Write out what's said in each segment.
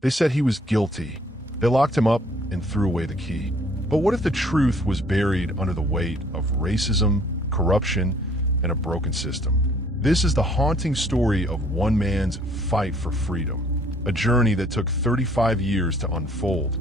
They said he was guilty. They locked him up and threw away the key. But what if the truth was buried under the weight of racism, corruption, and a broken system? This is the haunting story of one man's fight for freedom, a journey that took 35 years to unfold,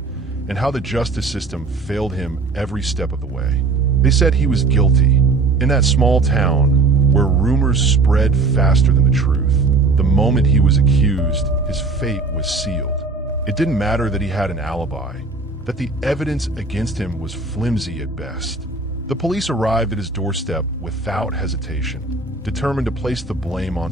and how the justice system failed him every step of the way. They said he was guilty. In that small town, where rumors spread faster than the truth, the moment he was accused, his fate was sealed. It didn't matter that he had an alibi, that the evidence against him was flimsy at best. The police arrived at his doorstep without hesitation, determined to place the blame on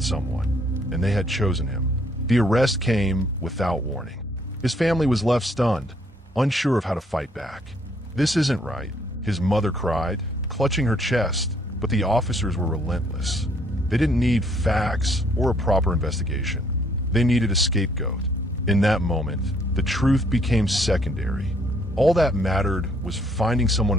someone, and they had chosen him. The arrest came without warning. His family was left stunned, unsure of how to fight back. "This isn't right," his mother cried, clutching her chest, but the officers were relentless. They didn't need facts or a proper investigation. They needed a scapegoat. In that moment, the truth became secondary. All that mattered was finding someone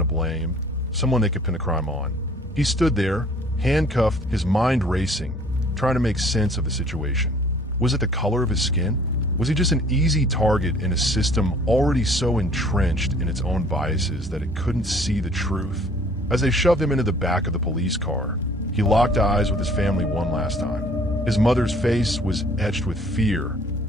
to blame, someone they could pin the crime on. He stood there, handcuffed, his mind racing, trying to make sense of the situation. Was it the color of his skin? Was he just an easy target in a system already so entrenched in its own biases that it couldn't see the truth? As they shoved him into the back of the police car, he locked eyes with his family one last time. His mother's face was etched with fear,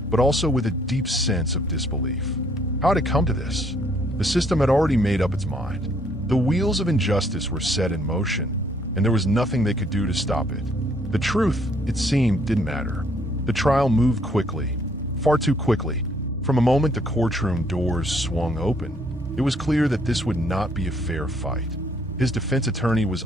but also with a deep sense of disbelief. How had it come to this? The system had already made up its mind. The wheels of injustice were set in motion, and there was nothing they could do to stop it. The truth, it seemed, didn't matter. The trial moved quickly, far too quickly. From the moment the courtroom doors swung open, it was clear that this would not be a fair fight. His defense attorney was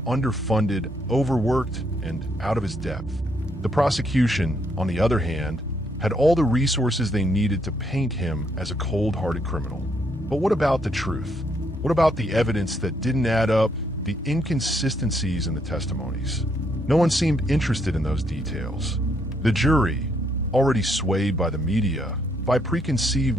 underfunded, overworked, and out of his depth. The prosecution, on the other hand, had all the resources they needed to paint him as a cold-hearted criminal. But what about the truth? What about the evidence that didn't add up, the inconsistencies in the testimonies? No one seemed interested in those details. The jury, already swayed by the media, by preconceived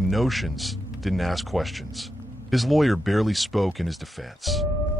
notions, didn't ask questions. His lawyer barely spoke in his defense.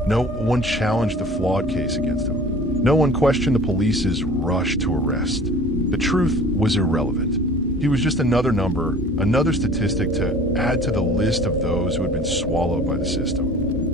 No one challenged the flawed case against him. No one questioned the police's rush to arrest. The truth was irrelevant. He was just another number, another statistic to add to the list of those who had been swallowed by the system.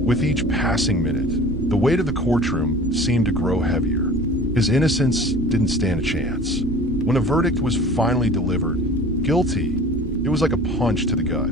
With each passing minute, the weight of the courtroom seemed to grow heavier. His innocence didn't stand a chance. When a verdict was finally delivered, guilty, it was like a punch to the gut.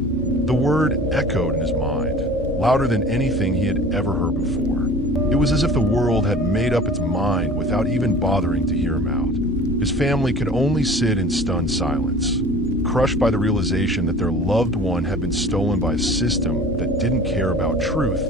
The word echoed in his mind, louder than anything he had ever heard before. It was as if the world had made up its mind without even bothering to hear him out. His family could only sit in stunned silence, crushed by the realization that their loved one had been stolen by a system that didn't care about truth,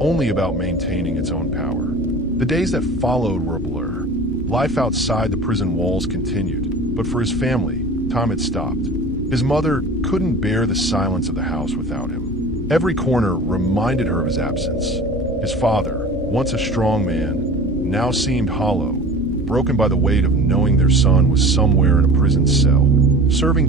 only about maintaining its own power. The days that followed were a blur. Life outside the prison walls continued, but for his family, time had stopped. His mother couldn't bear the silence of the house without him. Every corner reminded her of his absence. His father, once a strong man, now seemed hollow, broken by the weight of knowing their son was somewhere in a prison cell, serving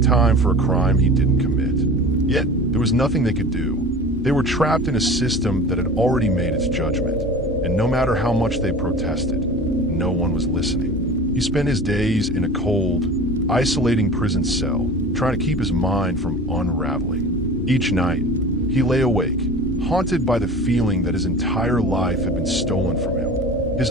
time for a crime he didn't commit. Yet, there was nothing they could do. They were trapped in a system that had already made its judgment, and no matter how much they protested, no one was listening. He spent his days in a cold, isolating prison cell, trying to keep his mind from unraveling. Each night, he lay awake, haunted by the feeling that his entire life had been stolen from him. His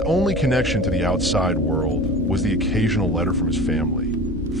only connection to the outside world was the occasional letter from his family,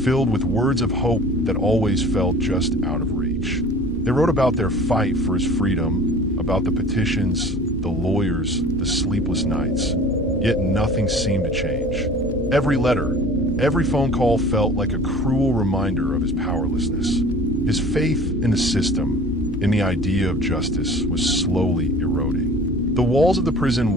filled with words of hope that always felt just out of reach. They wrote about their fight for his freedom, about the petitions, the lawyers, the sleepless nights. Yet nothing seemed to change. Every letter, every phone call felt like a cruel reminder of his powerlessness. His faith in the system, in the idea of justice, was slowly eroding. The walls of the prison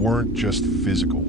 weren't just physical.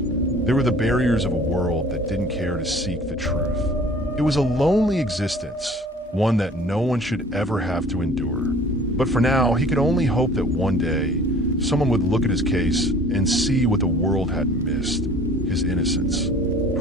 They were the barriers of a world that didn't care to seek the truth. It was a lonely existence, one that no one should ever have to endure. But for now, he could only hope that one day, someone would look at his case and see what the world had missed: his innocence.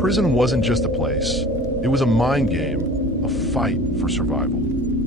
Prison wasn't just a place. It was a mind game, a fight for survival.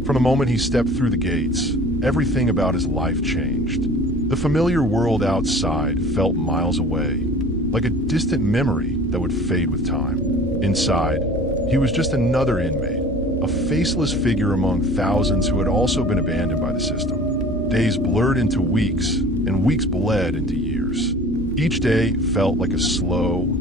From the moment he stepped through the gates, everything about his life changed. The familiar world outside felt miles away, like a distant memory that would fade with time. Inside, he was just another inmate, a faceless figure among thousands who had also been abandoned by the system. Days blurred into weeks, and weeks bled into years. Each day felt like a slow,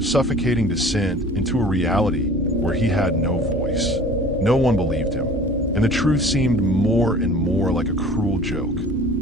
suffocating descent into a reality where he had no voice. No one believed him, and the truth seemed more and more like a cruel joke.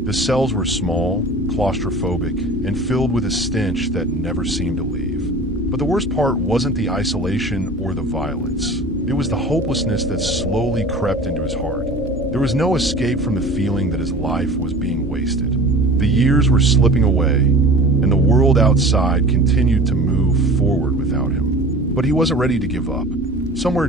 The cells were small, claustrophobic, and filled with a stench that never seemed to leave. But the worst part wasn't the isolation or the violence. It was the hopelessness that slowly crept into his heart. There was no escape from the feeling that his life was being wasted. The years were slipping away, and the world outside continued to move forward without him. But he wasn't ready to give up. Somewhere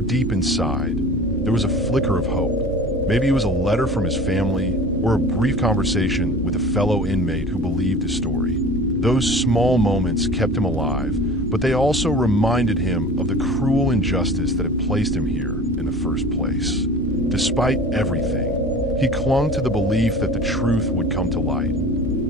deep inside, there was a flicker of hope. Maybe it was a letter from his family, or a brief conversation with a fellow inmate who believed his story. Those small moments kept him alive, but they also reminded him of the cruel injustice that had placed him here in the first place. Despite everything, he clung to the belief that the truth would come to light,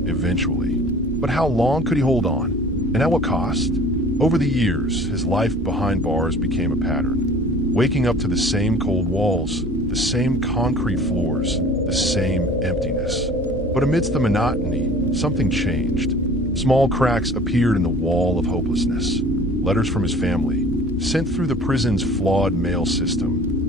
eventually. But how long could he hold on? And at what cost? Over the years, his life behind bars became a pattern. Waking up to the same cold walls, the same concrete floors, the same emptiness. But amidst the monotony, something changed. Small cracks appeared in the wall of hopelessness. Letters from his family, sent through the prison's flawed mail system,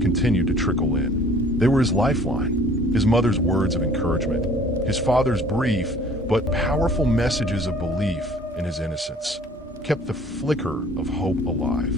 continued to trickle in. They were his lifeline, his mother's words of encouragement, his father's brief but powerful messages of belief in his innocence, kept the flicker of hope alive.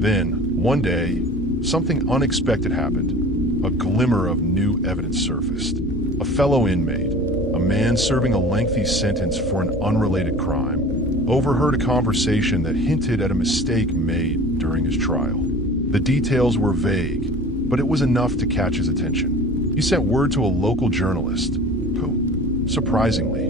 Then, one day, something unexpected happened. A glimmer of new evidence surfaced. A fellow inmate, a man serving a lengthy sentence for an unrelated crime, overheard a conversation that hinted at a mistake made during his trial. The details were vague, but it was enough to catch his attention. He sent word to a local journalist, who, surprisingly,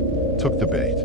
took the bait.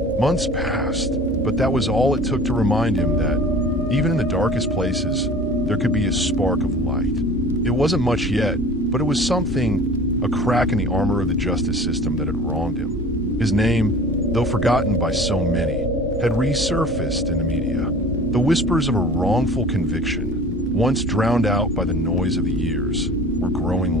Months passed, but that was all it took to remind him that, even in the darkest places, there could be a spark of light. It wasn't much yet, but it was something, a crack in the armor of the justice system that had wronged him. His name, though forgotten by so many, had resurfaced in the media. The whispers of a wrongful conviction, once drowned out by the noise of the years, were growing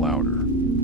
louder.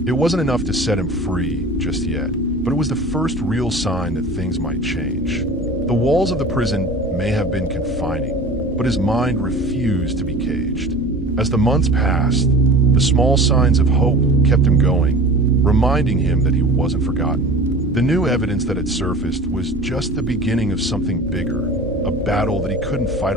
It wasn't enough to set him free just yet, but it was the first real sign that things might change. The walls of the prison may have been confining, but his mind refused to be caged. As the months passed, the small signs of hope kept him going, reminding him that he wasn't forgotten. The new evidence that had surfaced was just the beginning of something bigger, a battle that he couldn't fight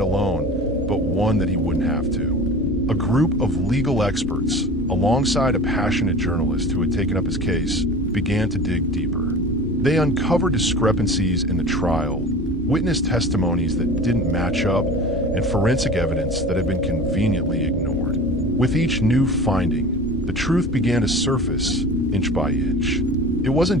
alone, but one that he wouldn't have to. A group of legal experts, alongside a passionate journalist who had taken up his case, began to dig deeper. They uncovered discrepancies in the trial, witness testimonies that didn't match up, and forensic evidence that had been conveniently ignored. With each new finding, the truth began to surface inch by inch. It wasn't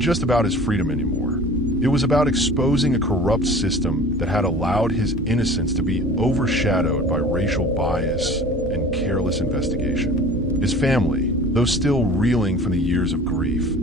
just about his freedom anymore. It was about exposing a corrupt system that had allowed his innocence to be overshadowed by racial bias and careless investigation. His family, though still reeling from the years of grief,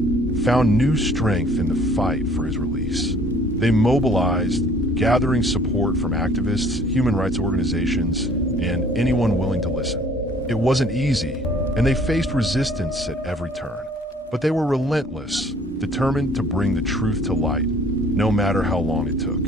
found new strength in the fight for his release. They mobilized, gathering support from activists, human rights organizations, and anyone willing to listen. It wasn't easy, and they faced resistance at every turn. But they were relentless, determined to bring the truth to light, no matter how long it took.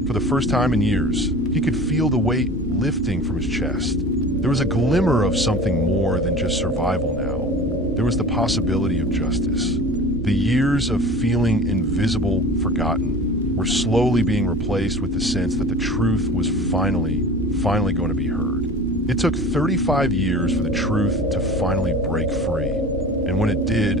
For the first time in years, he could feel the weight lifting from his chest. There was a glimmer of something more than just survival now. There was the possibility of justice. The years of feeling invisible, forgotten, were slowly being replaced with the sense that the truth was finally going to be heard. It took 35 years for the truth to finally break free. And when it did,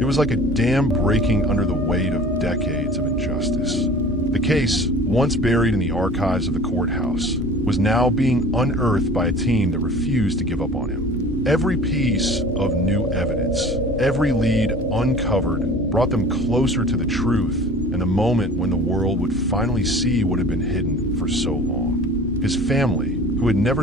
it was like a dam breaking under the weight of decades of injustice. The case, once buried in the archives of the courthouse, was now being unearthed by a team that refused to give up on him. Every piece of new evidence, every lead uncovered, brought them closer to the truth and the moment when the world would finally see what had been hidden for so long. His family, who had never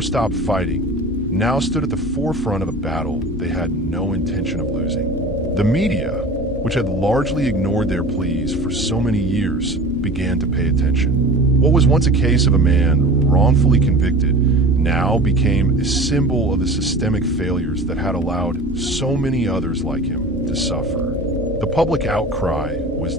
stopped fighting, now stood at the forefront of a battle they had no intention of losing. The media, which had largely ignored their pleas for so many years, began to pay attention. What was once a case of a man wrongfully convicted now became a symbol of the systemic failures that had allowed so many others like him to suffer. The public outcry was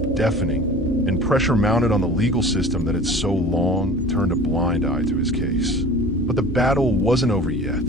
deafening, and pressure mounted on the legal system that had so long turned a blind eye to his case. But the battle wasn't over yet.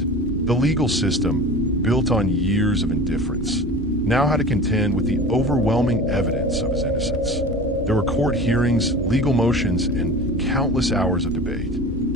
The legal system, built on years of indifference, now had to contend with the overwhelming evidence of his innocence. There were court hearings, legal motions, and countless hours of debate.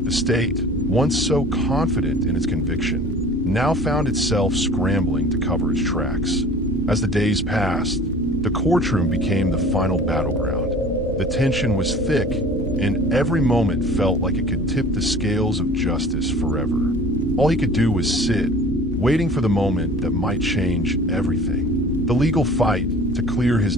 The state, once so confident in its conviction, now found itself scrambling to cover its tracks. As the days passed, the courtroom became the final battleground. The tension was thick, and every moment felt like it could tip the scales of justice forever. All he could do was sit, waiting for the moment that might change everything. The legal fight to clear his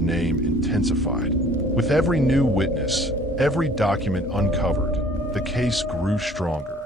name intensified. With every new witness, every document uncovered, the case grew stronger.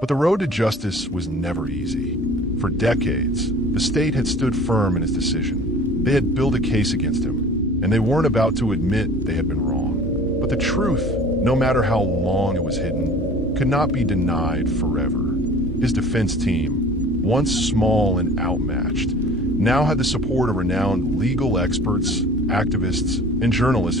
But the road to justice was never easy. For decades, the state had stood firm in its decision. They had built a case against him, and they weren't about to admit they had been wrong. But the truth, no matter how long it was hidden, could not be denied forever. His defense team, once small and outmatched, now had the support of renowned legal experts, activists, and journalists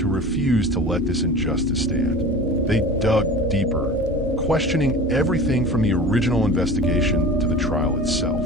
who refused to let this injustice stand. They dug deeper, questioning everything from the original investigation to the trial itself.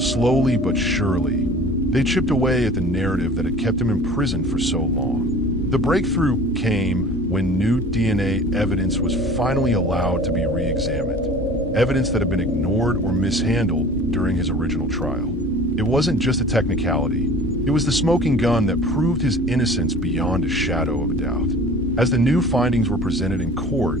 Slowly but surely, they chipped away at the narrative that had kept him imprisoned for so long. The breakthrough came when new DNA evidence was finally allowed to be re-examined, evidence that had been ignored or mishandled during his original trial. It wasn't just a technicality. It was the smoking gun that proved his innocence beyond a shadow of a doubt. As the new findings were presented in court,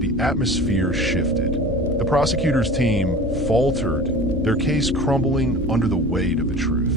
the atmosphere shifted. The prosecutor's team faltered, their case crumbling under the weight of the truth.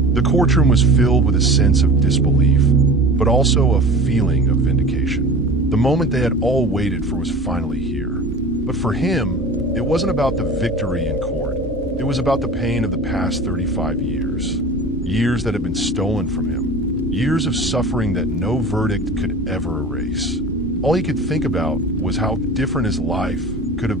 The courtroom was filled with a sense of disbelief, but also a feeling of vindication. The moment they had all waited for was finally here. But for him, it wasn't about the victory in court. It was about the pain of the past 35 years. Years that had been stolen from him. Years of suffering that no verdict could ever erase. All he could think about was how different his life could have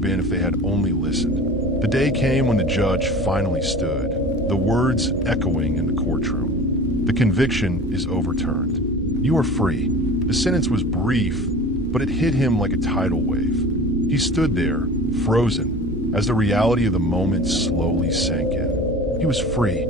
been if they had only listened. The day came when the judge finally stood, the words echoing in the courtroom. The conviction is overturned. You are free. The sentence was brief, but it hit him like a tidal wave. He stood there, frozen, as the reality of the moment slowly sank in. He was free.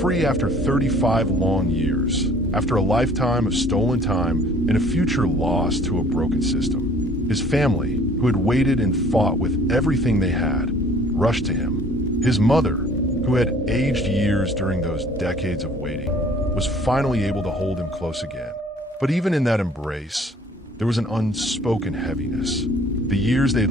Free after 35 long years, after a lifetime of stolen time and a future lost to a broken system. His family, who had waited and fought with everything they had, rushed to him. His mother, who had aged years during those decades of waiting, was finally able to hold him close again. But even in that embrace, there was an unspoken heaviness. The years they'd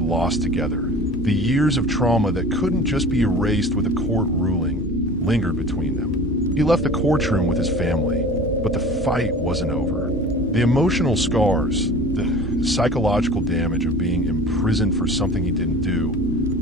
lost together, the years of trauma that couldn't just be erased with a court ruling, lingered between them. He left the courtroom with his family, but the fight wasn't over. The emotional scars, the psychological damage of being imprisoned for something he didn't do,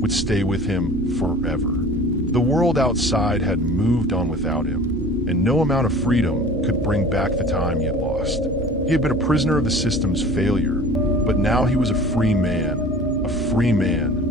would stay with him forever. The world outside had moved on without him, and no amount of freedom could bring back the time he had lost. He had been a prisoner of the system's failure, but now he was a free man,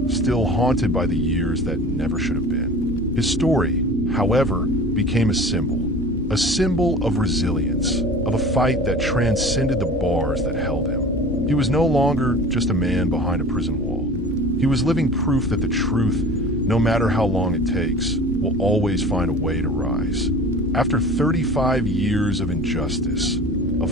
still haunted by the years that never should have been. His story, however, became a symbol of resilience, of a fight that transcended the bars that held him. He was no longer just a man behind a prison wall. He was living proof that the truth, no matter how long it takes, will always find a way to rise. After 35 years of injustice, of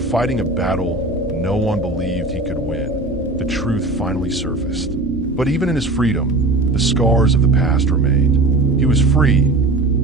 fighting a battle no one believed he could win, the truth finally surfaced. But even in his freedom, the scars of the past remained. He was free,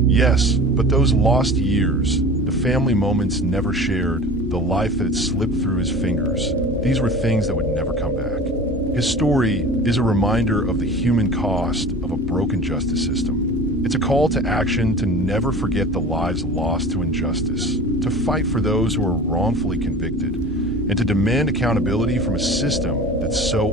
yes, but those lost years, the family moments never shared, the life that had slipped through his fingers, these were things that would never come back. His story is a reminder of the human cost of a broken justice system. It's a call to action to never forget the lives lost to injustice, to fight for those who are wrongfully convicted, and to demand accountability from a system that so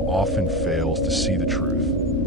often fails to see the truth.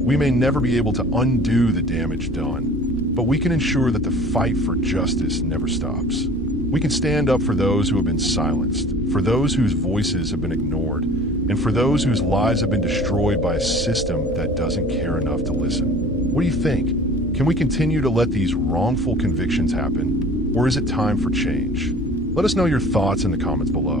We may never be able to undo the damage done, but we can ensure that the fight for justice never stops. We can stand up for those who have been silenced, for those whose voices have been ignored, and for those whose lives have been destroyed by a system that doesn't care enough to listen. What do you think? Can we continue to let these wrongful convictions happen, or is it time for change? Let us know your thoughts in the comments below.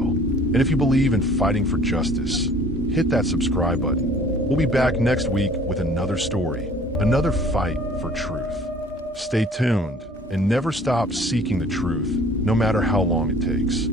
And if you believe in fighting for justice, hit that subscribe button. We'll be back next week with another story, another fight for truth. Stay tuned and never stop seeking the truth, no matter how long it takes.